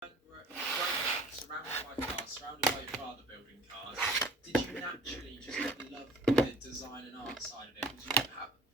Surrounded by cars, surrounded by your father building cars, did you naturally just love the design and art side of it?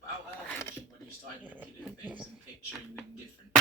How early was you when you started looking at things and picturing them different?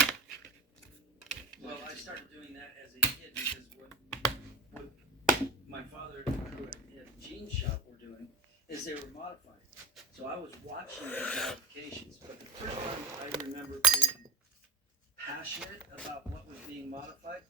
Well, I started doing that as a kid because what my father and the crew at Jean's shop were doing is they were modifying. So I was watching those modifications, but the first time I remember being passionate about what was being modified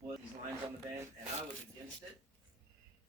was these lines on the van, and I was against it.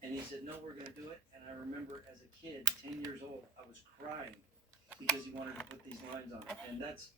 And he said, no, we're going to do it. And I remember as a kid, 10 years old, I was crying because he wanted to put these lines on it. And that's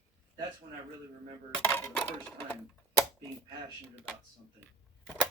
when I really remember for the first time being passionate about something.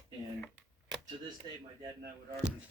And to this day, my dad and I would argue.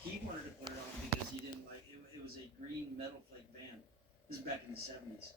He wanted to put it on because he didn't like it. It was a green metal flake van. This is back in the 70s.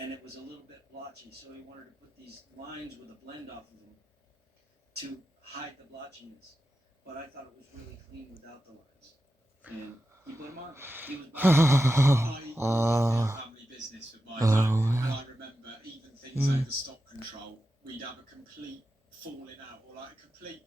And it was a little bit blotchy, so he wanted to put these lines with a blend off of them to hide the blotchiness. But I thought it was really clean without the lines. And he put them on. He was family business with my dad, and I remember even things over stock control, we'd have a complete falling out or like a complete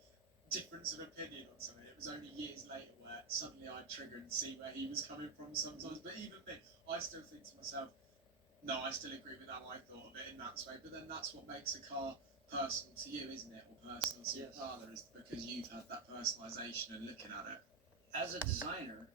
difference of opinion on something. It was only years later where suddenly I'd trigger and see where he was coming from sometimes. But even then, I still think to myself, no, I still agree with how I thought of it in that way. But then that's what makes a car personal to you, isn't it? Or personal to your father, is because you've had that personalisation and looking at it. As a designer,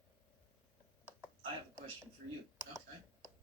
I have a question for you. Okay.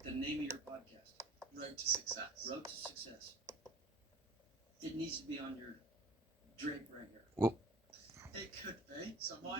The name of your podcast? Road to Success. Road to Success. It needs to be on your drape right here. Oh. It could be. So my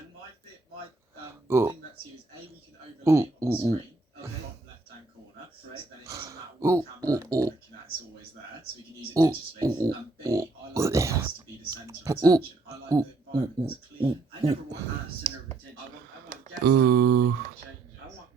Oh. thing that's used, we can overlay it on the screen, at the bottom left-hand corner, Right. so then it doesn't matter what camera you're looking at, it's always there, so we can use it digitally. And B, I like this to be the centre of attention. I like the environment that's clean. I never want the center of attention. I want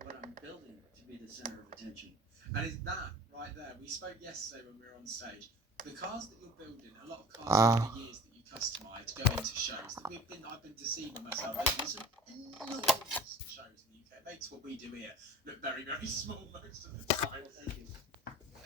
what I'm building to be the center of attention. And is that right there? We spoke yesterday when we were on stage. The cars that you're building, a lot of cars over the years that you customise go into shows. That I've been deceiving myself. There's some enormous shows in the UK. It makes what we do here look very, very small most of the time. Thank you.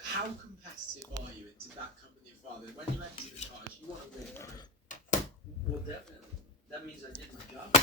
How competitive are you? And did that come with your father? When you enter the cars, you want to win, right? Well, definitely. That means I did my job.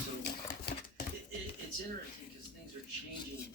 So it's interesting because things are changing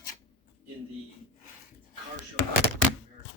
in the car show market in America,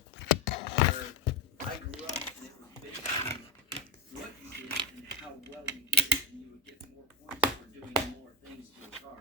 where I grew up and it was based on what you did and how well you did it, and you would get more points for doing more things to a car.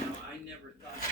Now, I never thought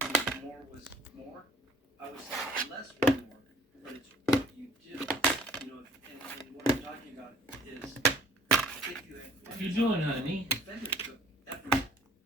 that more was more. I was thought less was more, but it's what you do. You know, and what I'm talking about is if you had What you doing, honey? fenders took effort.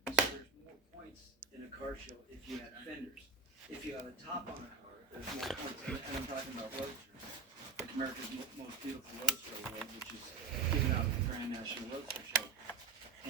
So there's more points in a car show if you had fenders. If you have a top on a car, there's more points. And I'm talking about roadsters, like America's most beautiful roadster award, which is given out at the Grand National Roadster Show.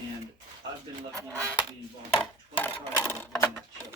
And I've been lucky enough to be involved with 12 cars that have won that show.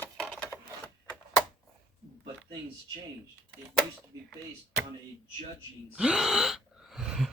But things changed. It used to be based on a judging system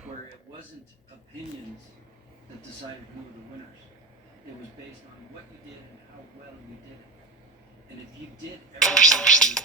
where it wasn't opinions that decided who were the winners. It was based on what you did and how well you did it. And if you did everything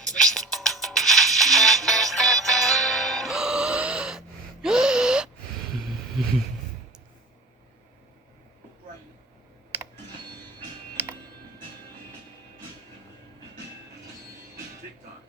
TikTok.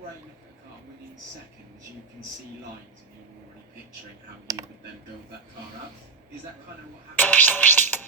Brain of the car, within seconds you can see lines and you're already picturing how you would then build that car up. Is that kind of what happens?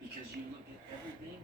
because you look at everything,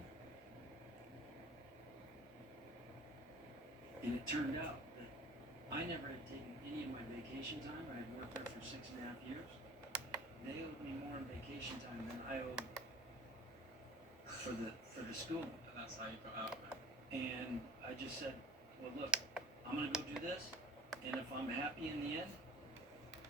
and it turned out that I never had taken any of my vacation time. I had worked there for 6.5 years. They owed me more in vacation time than I owed for the school. And that's how you got out of it. And I just said, well, look, I'm gonna go do this, and if I'm happy in the end,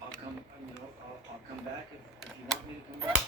I'll come. I'll come back if you want me to come back.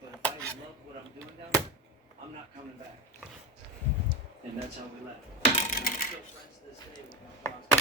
But if I love what I'm doing down there, I'm not coming back. And that's how we left. And I'm still friends to this day with my boss.